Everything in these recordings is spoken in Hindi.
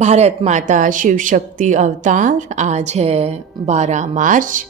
भारत माता शिव शक्ति अवतार आज है 12 मार्च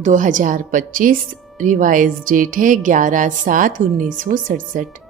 2025। रिवाइज डेट है 11/7/1967।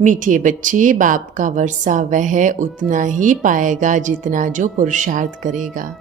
मीठे बच्चे, बाप का वर्षा वह उतना ही पाएगा जितना जो पुरुषार्थ करेगा।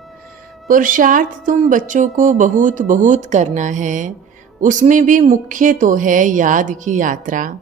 पुरुषार्थ तुम बच्चों को बहुत बहुत करना है। उसमें भी मुख्य तो है याद की यात्रा।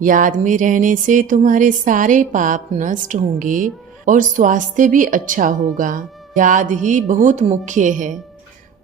याद में रहने से तुम्हारे सारे पाप नष्ट होंगे और स्वास्थ्य भी अच्छा होगा। याद ही बहुत मुख्य है,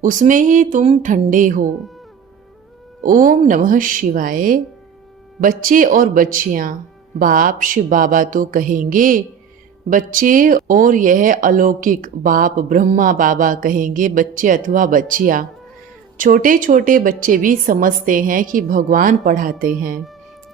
उसमें ही तुम ठंडे हो। ओम नमः शिवाय। बच्चे और बच्चियाँ, बाप शिव बाबा तो कहेंगे, बच्चे और यह अलौकिक बाप ब्रह्मा बाबा कहेंगे बच्चे अथवा बच्चियाँ। छोटे छोटे बच्चे भी समझते हैं कि भगवान पढ़ाते हैं।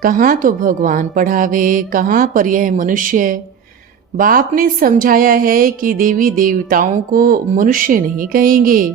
कहाँ तो भगवान पढ़ावे, कहाँ पर यह मनुष्य। बाप ने समझाया है कि देवी देवताओं को मनुष्य नहीं कहेंगे,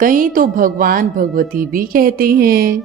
कहीं तो भगवान भगवती भी कहते हैं,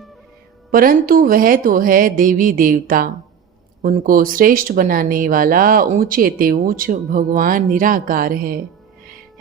परंतु वह तो है देवी देवता। उनको श्रेष्ठ बनाने वाला ऊंचे ते ऊंच भगवान निराकार है।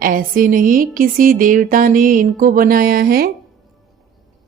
ऐसे नहीं किसी देवता ने इनको बनाया है,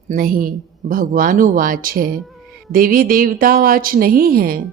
नहीं, भगवानुवाच है, देवी देवतावाच नहीं है।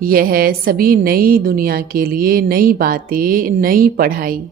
यह सभी नई दुनिया के लिए नई बातें, नई पढ़ाई।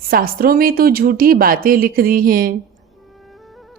शास्त्रों में तो झूठी बातें लिख दी हैं।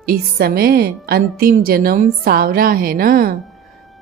इस समय अंतिम जन्म सावरा है ना।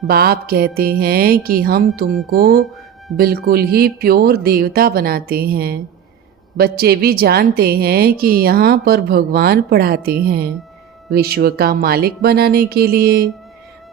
बाप कहते हैं कि हम तुमको बिल्कुल ही प्योर देवता बनाते हैं। बच्चे भी जानते हैं कि यहाँ पर भगवान पढ़ाते हैं विश्व का मालिक बनाने के लिए,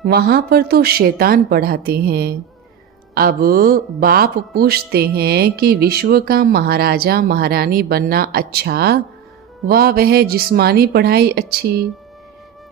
वहाँ पर तो शैतान पढ़ाते हैं। अब बाप पूछते हैं कि विश्व का महाराजा महारानी बनना अच्छा वह जिस्मानी पढ़ाई अच्छी।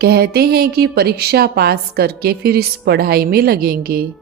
कहते हैं कि परीक्षा पास करके फिर इस पढ़ाई में लगेंगे।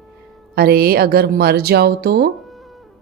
अरे अगर मर जाओ तो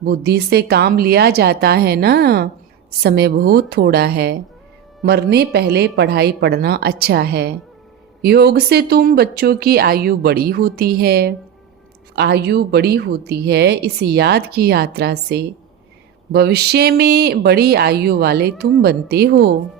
बुद्धि से काम लिया जाता है ना। समय बहुत थोड़ा है, मरने पहले पढ़ाई पढ़ना अच्छा है। योग से तुम बच्चों की आयु बड़ी होती है। आयु बड़ी होती है इस याद की यात्रा से। भविष्य में बड़ी आयु वाले तुम बनते हो।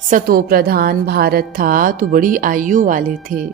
सतो प्रधान भारत था तो बड़ी आयु वाले थे।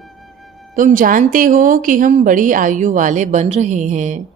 तुम जानते हो कि हम बड़ी आयु वाले बन रहे हैं।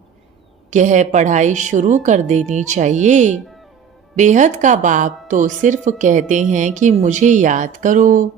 यह पढ़ाई शुरू कर देनी चाहिए। बेहद का बाप तो सिर्फ कहते हैं कि मुझे याद करो।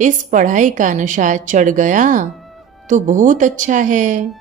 इस पढ़ाई का नशा चढ़ गया तो बहुत अच्छा है।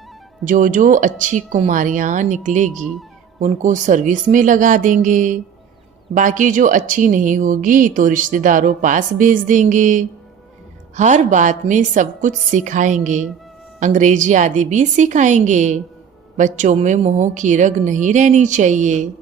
जो अच्छी कुमारियाँ निकलेगी उनको सर्विस में लगा देंगे। बाकी जो अच्छी नहीं होगी तो रिश्तेदारों पास भेज देंगे। हर बात में सब कुछ सिखाएंगे, अंग्रेजी आदि भी सिखाएंगे। बच्चों में मोह की रग नहीं रहनी चाहिए।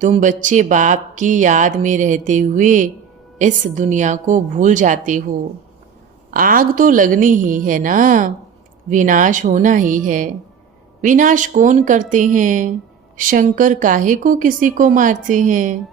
तुम बच्चे बाप की याद में रहते हुए इस दुनिया को भूल जाते हो। आग तो लगनी ही है ना, विनाश होना ही है। विनाश कौन करते हैं? शंकर काहे को किसी को मारते हैं?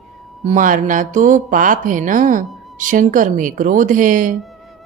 मारना तो पाप है ना। शंकर में क्रोध है,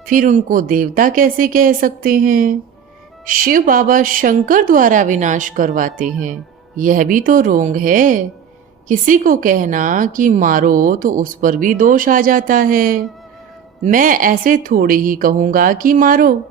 फिर उनको देवता कैसे कह सकते हैं? शिव बाबा शंकर द्वारा विनाश करवाते हैं, यह भी तो रोंग है। किसी को कहना कि मारो तो उस पर भी दोष आ जाता है। मैं ऐसे थोड़े ही कहूँगा कि मारो।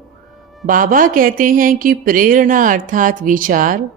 बाबा कहते हैं कि प्रेरणा अर्थात विचार।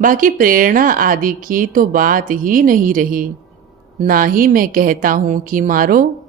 बाकी प्रेरणा आदि की तो बात ही नहीं रही। ना ही मैं कहता हूँ कि मारो,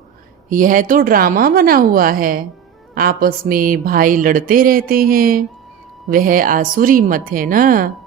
यह तो ड्रामा बना हुआ है। आपस में भाई लड़ते रहते हैं, वह आसुरी मत है ना।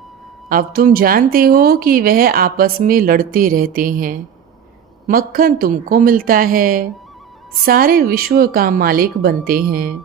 अब तुम जानते हो कि वह आपस में लड़ते रहते हैं। मक्खन तुमको मिलता है, सारे विश्व का मालिक बनते हैं।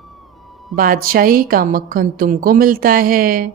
बादशाही का मक्खन तुमको मिलता है।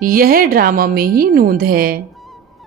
यह ड्रामा में ही नूंद है।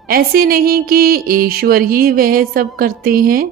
ऐसे नहीं कि ईश्वर ही वह सब करते हैं।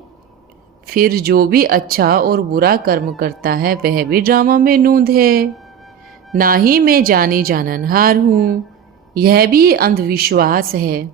फिर जो भी अच्छा और बुरा कर्म करता है वह भी ड्रामा में नूंद है। ना ही मैं जानी जाननहार हूँ, यह भी अंधविश्वास है।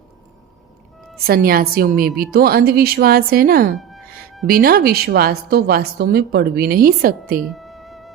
सन्यासियों में भी तो अंधविश्वास है ना। बिना विश्वास तो वास्तव में पढ़ भी नहीं सकते।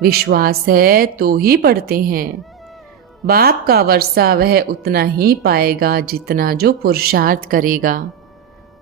विश्वास है तो ही पढ़ते हैं। बाप का वर्षा वह उतना ही पाएगा जितना जो पुरुषार्थ करेगा।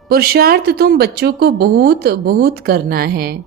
पुरुषार्थ तुम बच्चों को बहुत बहुत करना है,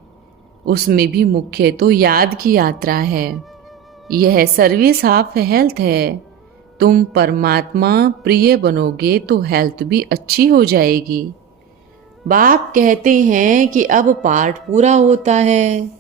उसमें भी मुख्य तो याद की यात्रा है। यह सर्विस हाफ हेल्थ है। तुम परमात्मा प्रिय बनोगे तो हेल्थ भी अच्छी हो जाएगी। बाप कहते हैं कि अब पाठ पूरा होता है,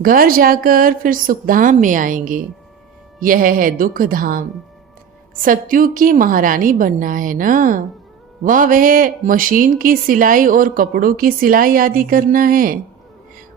घर जाकर फिर सुखधाम में आएंगे। यह है दुख धाम। सत्युग की महारानी बनना है ना, वह मशीन की सिलाई और कपड़ों की सिलाई आदि करना है।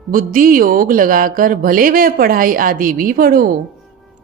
बुद्धि योग लगाकर भले वह पढ़ाई आदि भी पढ़ो।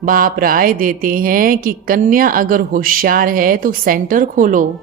बाप राय देते हैं कि कन्या अगर होशियार है तो सेंटर खोलो।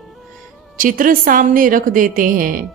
चित्र सामने रख देते हैं।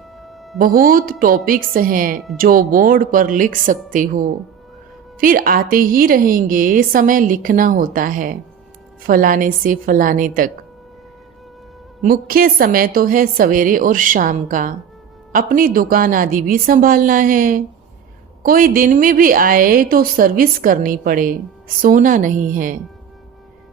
बहुत टॉपिक्स हैं जो बोर्ड पर लिख सकते हो, फिर आते ही रहेंगे। समय लिखना होता है, फलाने से फलाने तक। मुख्य समय तो है सवेरे और शाम का। अपनी दुकान आदि भी संभालना है। कोई दिन में भी आए तो सर्विस करनी पड़े, सोना नहीं है।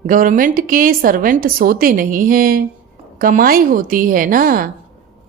गवर्नमेंट के सर्वेंट सोते नहीं हैं, कमाई होती है ना।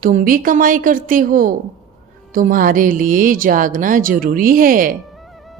तुम भी कमाई करते हो, तुम्हारे लिए जागना जरूरी है।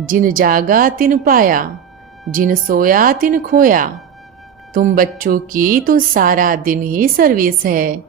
जिन जागा तिन पाया, जिन सोया तिन खोया। तुम बच्चों की तो सारा दिन ही सर्विस है।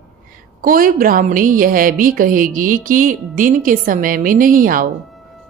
कोई ब्राह्मणी यह भी कहेगी कि दिन के समय में नहीं आओ,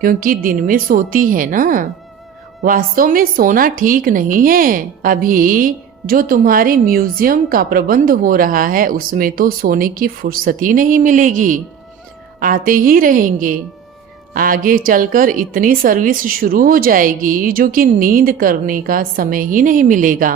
क्योंकि दिन में सोती है ना। वास्तव में सोना ठीक नहीं है। अभी जो तुम्हारे म्यूजियम का प्रबंध हो रहा है उसमें तो सोने की फुर्सत ही नहीं मिलेगी। आते ही रहेंगे। आगे चलकर इतनी सर्विस शुरू हो जाएगी जो कि नींद करने का समय ही नहीं मिलेगा।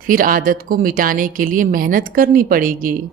फिर आदत को मिटाने के लिए मेहनत करनी पड़ेगी।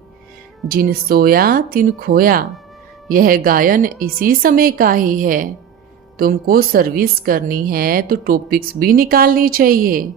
जिन सोया तिन खोया, यह गायन इसी समय का ही है। तुमको सर्विस करनी है तो टॉपिक्स भी निकालनी चाहिए।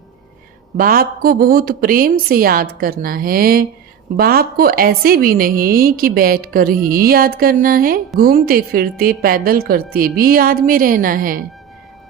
बाप को बहुत प्रेम से याद करना है। बाप को ऐसे भी नहीं कि बैठकर ही याद करना है। घूमते फिरते पैदल करते भी याद में रहना है।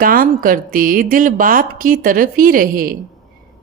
काम करते दिल बाप की तरफ ही रहे।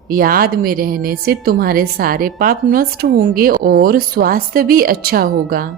याद में रहने से तुम्हारे सारे पाप नष्ट होंगे और स्वास्थ्य भी अच्छा होगा।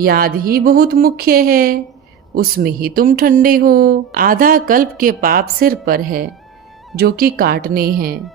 याद ही बहुत मुख्य है, उसमें ही तुम ठंडे हो। आधा कल्प के पाप सिर पर है जो कि काटने हैं।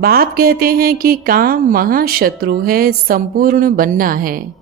बाप कहते हैं कि काम महाशत्रु है, संपूर्ण बनना है।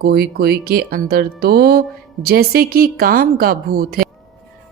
कोई कोई के अंदर तो जैसे कि काम का भूत है,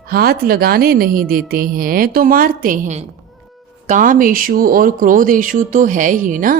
हाथ लगाने नहीं देते हैं तो मारते हैं। कामेशु और क्रोधेशु तो है ही ना।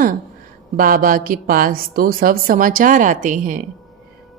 बाबा के पास तो सब समाचार आते हैं।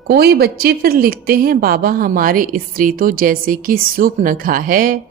कोई बच्चे फिर लिखते हैं, बाबा हमारे स्त्री तो जैसे कि सूर्पनखा है।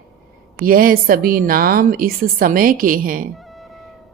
यह सभी नाम इस समय के हैं।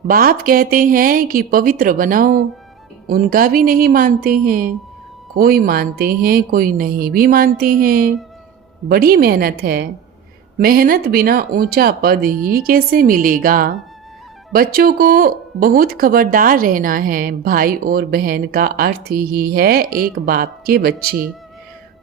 बाप कहते हैं कि पवित्र बनाओ, उनका भी नहीं मानते हैं। कोई मानते हैं, कोई नहीं भी मानते हैं। बड़ी मेहनत है। मेहनत बिना ऊंचा पद ही कैसे मिलेगा। बच्चों को बहुत खबरदार रहना है। भाई और बहन का अर्थ ही है एक बाप के बच्चे।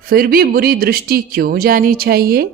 फिर भी बुरी दृष्टि क्यों जानी चाहिए।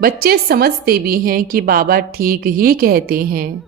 बच्चे समझते भी हैं कि बाबा ठीक ही कहते हैं।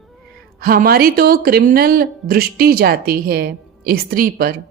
हमारी तो क्रिमिनल दृष्टि जाती है स्त्री पर।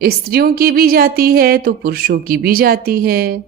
स्त्रियों की भी जाती है तो पुरुषों की भी जाती है।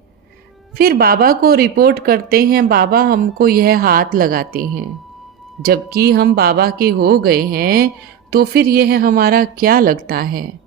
फिर बाबा को रिपोर्ट करते हैं, बाबा हमको यह हाथ लगाते हैं। जबकि हम बाबा के हो गए हैं तो फिर यह हमारा क्या लगता है।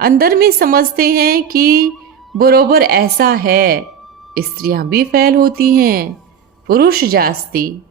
अंदर में समझते हैं कि बरोबर ऐसा है। स्त्रियां भी फेल होती हैं, पुरुष जास्ती।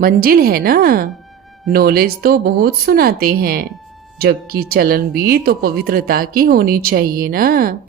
मंजिल है ना। नॉलेज तो बहुत सुनाते हैं, जबकि चलन भी तो पवित्रता की होनी चाहिए ना।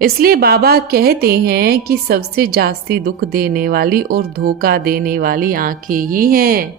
इसलिए बाबा कहते हैं कि सबसे जास्ती दुख देने वाली और धोखा देने वाली आंखें ही हैं।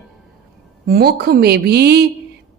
मुख में भी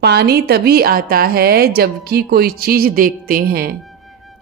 पानी तभी आता है जबकि कोई चीज देखते हैं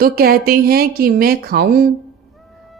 तो कहते हैं कि मैं खाऊं।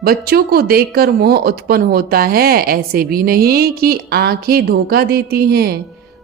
बच्चों को देखकर मोह उत्पन्न होता है, ऐसे भी नहीं कि आंखें धोखा देती हैं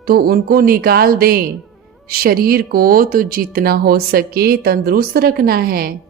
तो उनको निकाल दें। शरीर को तो जितना हो सके तंदुरुस्त रखना है।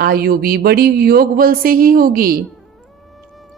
आयु भी बड़ी योग बल से ही होगी।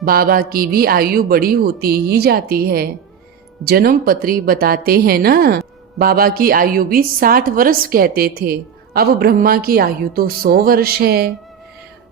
बाबा की भी आयु बड़ी होती ही जाती है। जन्म पत्री बताते हैं ना, बाबा की आयु भी 60 वर्ष कहते थे, अब ब्रह्मा की आयु तो 100 वर्ष है।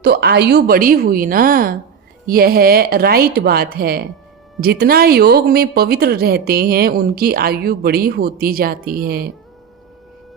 तो आयु बड़ी हुई ना, यह राइट बात है। जितना योग में पवित्र रहते हैं उनकी आयु बड़ी होती जाती है।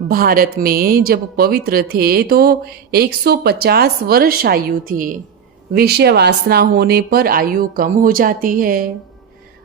भारत में जब पवित्र थे तो 150 वर्ष आयु थी। विषय वासना होने पर आयु कम हो जाती है।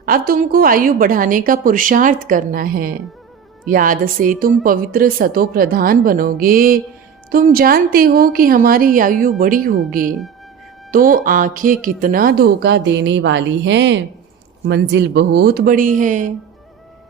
अब तुमको आयु बढ़ाने का पुरुषार्थ करना है। याद से तुम पवित्र सतो प्रधान बनोगे। तुम जानते हो कि हमारी आयु बड़ी होगी तो आंखें कितना धोखा देने वाली हैं। मंजिल बहुत बड़ी है।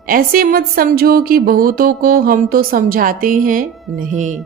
ऐसे मत समझो कि बहुतों को हम तो समझाते हैं, नहीं।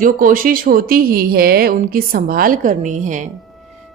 जो कोशिश होती ही है उनकी संभाल करनी है।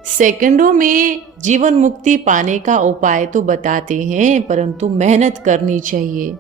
सेकंडों में जीवन मुक्ति पाने का उपाय तो बताते हैं, परंतु मेहनत करनी चाहिए।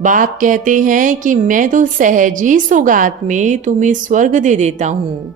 बाप कहते हैं कि मैं तो सहज ही सौगात में तुम्हें स्वर्ग दे देता हूँ,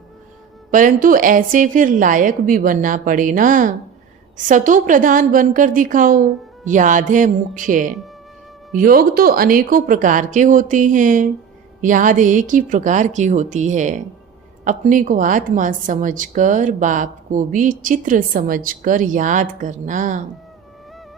परंतु ऐसे फिर लायक भी बनना पड़े ना। सतो प्रधान बनकर दिखाओ, याद है मुख्य। योग तो अनेकों प्रकार के होते हैं, याद एक ही प्रकार की होती है। अपने को आत्मा समझकर बाप को भी चित्र समझकर याद करना।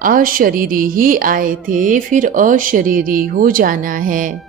अशरीरी ही आए थे, फिर अशरीरी हो जाना है।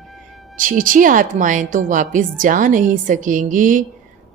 छीछी आत्माएं तो वापस जा नहीं सकेंगी।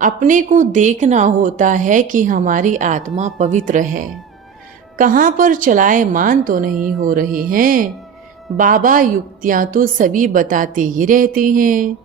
अपने को देखना होता है कि हमारी आत्मा पवित्र है। कहाँ पर चलाए मान तो नहीं हो रहे हैं। बाबा युक्तियाँ तो सभी बताते ही रहते हैं।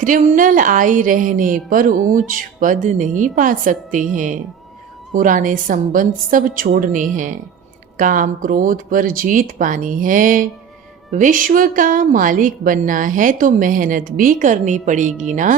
क्रिमिनल आई रहने पर ऊंच पद नहीं पा सकते हैं। पुराने संबंध सब छोड़ने हैं। काम क्रोध पर जीत पानी है। विश्व का मालिक बनना है तो मेहनत भी करनी पड़ेगी ना।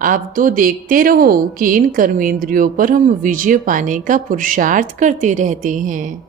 आप तो देखते रहो कि इन कर्मेंद्रियों पर हम विजय पाने का पुरुषार्थ करते रहते हैं।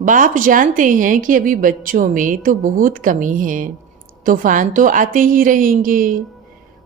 बाप जानते हैं कि अभी बच्चों में तो बहुत कमी है। तूफान तो आते ही रहेंगे।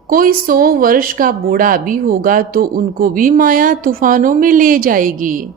कोई 100 वर्ष का बूढ़ा भी होगा तो उनको भी माया तूफानों में ले जाएगी।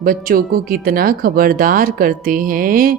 बच्चों को कितना खबरदार करते हैं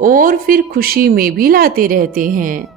और फिर खुशी में भी लाते रहते हैं।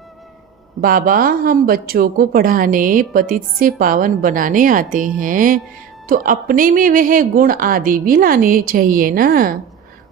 बाबा हम बच्चों को पढ़ाने, पतित से पावन बनाने आते हैं तो अपने में वह गुण आदि भी लाने चाहिए ना।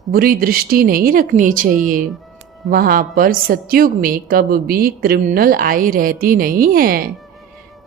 बुरी दृष्टि नहीं रखनी चाहिए। वहाँ पर सतयुग में कब भी क्रिमिनल आई रहती नहीं है।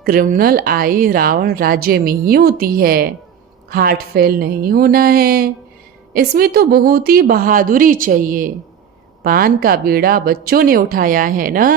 क्रिमिनल आई रावण राज्य में ही होती है। हार्ट फेल नहीं होना है। इसमें तो बहुत ही बहादुरी चाहिए। पान का बीड़ा बच्चों ने उठाया है ना।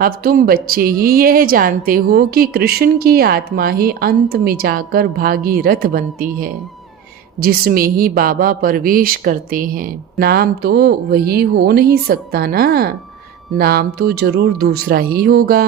अब तुम बच्चे ही यह जानते हो कि कृष्ण की आत्मा ही अंत में जाकर भागीरथ बनती है, जिसमें ही बाबा प्रवेश करते हैं। नाम तो वही हो नहीं सकता ना। नाम तो जरूर दूसरा ही होगा।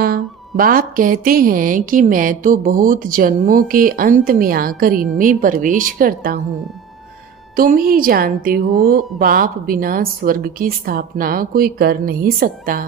बाप कहते हैं कि मैं तो बहुत जन्मों के अंत में आकर इनमें प्रवेश करता हूँ। तुम ही जानते हो बाप बिना स्वर्ग की स्थापना कोई कर नहीं सकता।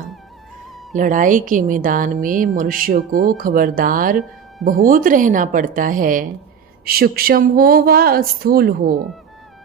लड़ाई के मैदान में मनुष्य को खबरदार बहुत रहना पड़ता है, सूक्ष्म हो व स्थूल हो।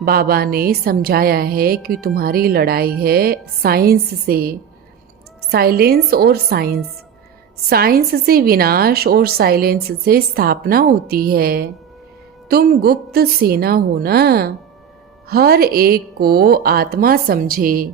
बाबा ने समझाया है कि तुम्हारी लड़ाई है साइंस से, साइलेंस और साइंस। साइंस से विनाश और साइलेंस से स्थापना होती है। तुम गुप्त सेना हो ना। हर एक को आत्मा समझे।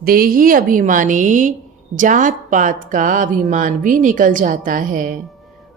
देही अभिमानी जात पात का अभिमान भी निकल जाता है।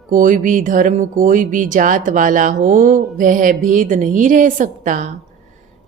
कोई भी धर्म, कोई भी जात वाला हो, वह भेद नहीं रह सकता।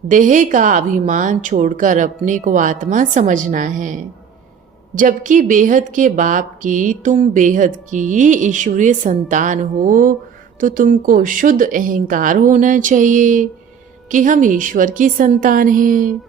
देह का अभिमान छोड़कर अपने को आत्मा समझना है। जबकि बेहद के बाप की तुम बेहद की ही ईश्वरीय संतान हो तो तुमको शुद्ध अहंकार होना चाहिए कि हम ईश्वर की संतान हैं।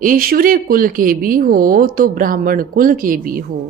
ईश्वरीय कुल के भी हो तो ब्राह्मण कुल के भी हो।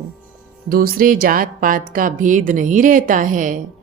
दूसरे जात पात का भेद नहीं रहता है।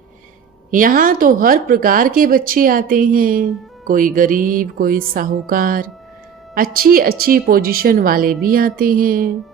यहाँ तो हर प्रकार के बच्चे आते हैं, कोई गरीब, कोई साहूकार, अच्छी अच्छी पोजीशन वाले भी आते हैं।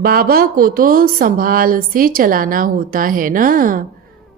बाबा को तो संभाल से चलाना होता है ना।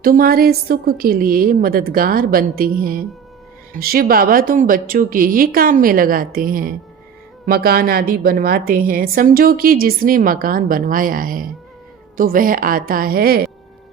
तुम्हारे सुख के लिए मददगार बनते हैं। शिव बाबा तुम बच्चों के ही काम में लगाते हैं, मकान आदि बनवाते हैं। समझो कि जिसने मकान बनवाया है तो वह आता है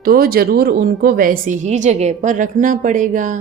तो जरूर उनको वैसी ही जगह पर रखना पड़ेगा।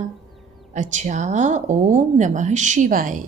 अच्छा, ओम नमः शिवाय।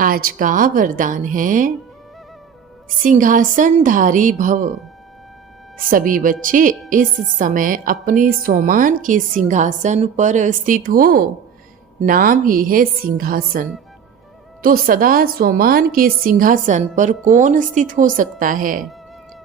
आज का वरदान है सिंहासनधारी भव। सभी बच्चे इस समय अपने सोमान के सिंहासन पर स्थित हो। नाम ही है सिंहासन, तो सदा सोमान के सिंहासन पर कौन स्थित हो सकता है?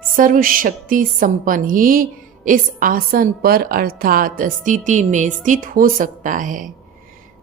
सर्वशक्ति संपन्न ही इस आसन पर अर्थात स्थिति में स्थित हो सकता है।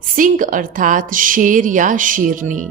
सिंह अर्थात शेर या शेरनी।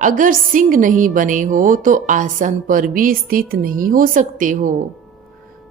अगर सिंह नहीं बने हो तो आसन पर भी स्थित नहीं हो सकते हो।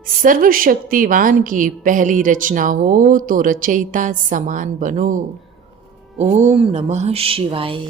सर्वशक्तिवान की पहली रचना हो तो रचयिता समान बनो। ओम नमः शिवाय।